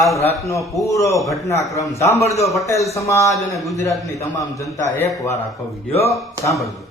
કાલ રાતનો પૂરો ઘટનાક્રમ સાંભળજો. પટેલ સમાજ અને ગુજરાતની તમામ જનતા એકવાર આખો વિડીયો સાંભળજો.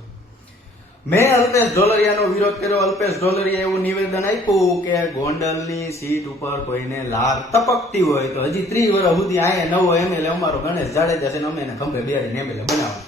મેં અલ્પેશ ઢોલરિયાનો વિરોધ કર્યો. અલ્પેશ ઢોલરિયાએ એવું નિવેદન આપ્યું કે ગોંડલની સીટ ઉપર કોઈને લાર ટપકતી હોય તો હજી 30 વર્ષ સુધી અહીંયા નવો એમએલએ અમારો ગણેશ જાડેજા છે ને અમે એને ખંભે બેહાડીને એમએલએ બનાવવા.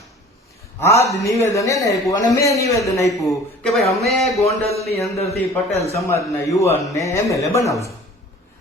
આ જ નિવેદન એને આપ્યું અને મેં નિવેદન આપ્યું કે ભાઈ અમે ગોંડલની અંદરથી પટેલ સમાજના યુવાનને એમએલએ બનાવશું.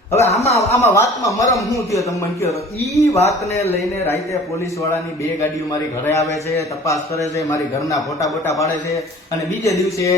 હવે આમાં વાતમાં મરમ શું થયો તમે મને કહો. ઈ વાતને લઈને રાતે પોલીસ વાળાની 2 ગાડીઓ મારી ઘરે આવે છે, તપાસ કરે છે, મારી ઘરના ફોટા બોટા પાડે છે અને બીજે દિવસે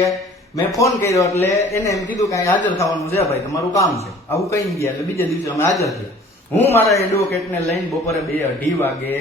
મેં ફોન કર્યો એટલે એને એમ કીધું કે અહીં હાજર થવાનું છે ભાઈ, તમારું કામ છે, આવું કઈ ગયા. એટલે બીજે દિવસે અમે હાજર થયા. હું મારા એડવોકેટને લઈને બપોરે 2-2:30 વાગે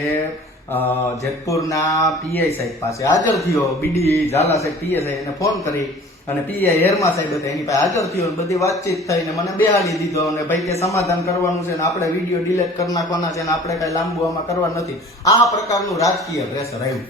જેતપુરના પીઆઈ સાહેબ પાસે હાજર થયો. બીડી ઝાલા સાહેબ પીએસઆઈ એને ફોન કરી અને પીઆઈ હેરમા સાહેબ હતા એની પાસે હાજર થયો. બધી વાતચીત થઈને મને બેહાડી દીધો અને ભાઈ કે સમાધાન કરવાનું છે ને આપણે વિડીયો ડિલીટ કરી નાખવાના છે ને આપણે કઈ લાંબુ આમાં કરવા નથી. આ પ્રકારનું રાજકીય પ્રેશર આવ્યું.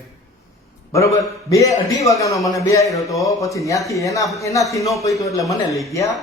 બરોબર. 2-2:30 વાગ્યાનો મને બેહાડ્યો તો પછી ત્યાંથી એનાથી ન પૈતો એટલે મને લઈ ગયા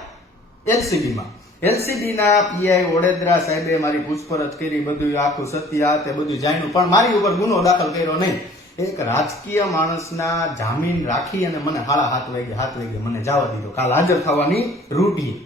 એલસીબી માં. એલસીબી ના પીઆઈ ઓડેદરા સાહેબે મારી પૂછપરછ કરી, બધું આખું સત્ય તે બધું જાણ્યું, પણ મારી ઉપર ગુનો દાખલ કર્યો નહીં. એક રાજકીય માણસના જામીન રાખી અને મને 7:30 વાગે મને જવા દીધો. કાલ હાજર થવાની રૂઢી.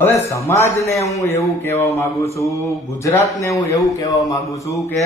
હવે સમાજને હું એવું કહેવા માંગુ છું, ગુજરાતને હું એવું કહેવા માંગુ છું કે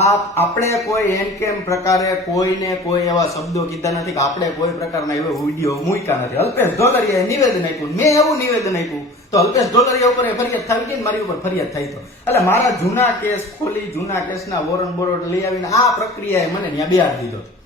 આપણે કોઈ એમ કેમ પ્રકારે કોઈને કોઈ એવા શબ્દો કીધા નથી કે આપણે કોઈ પ્રકારના એવા વિડીયો મૂક્યા નથી. અલ્પેશ ઢોલરિયાએ નિવેદન આપ્યું, મેં એવું નિવેદન આપ્યું તો અલ્પેશ ઢોલરિયા ઉપર ફરિયાદ થવી હતી ને મારી ઉપર ફરિયાદ થઈ. તો એટલે મારા જૂના કેસ ખોલી, જૂના કેસના વોરંટ બોરંટ લઈ આવીને આ પ્રક્રિયાએ મને ત્યાં બેહાડી દીધો.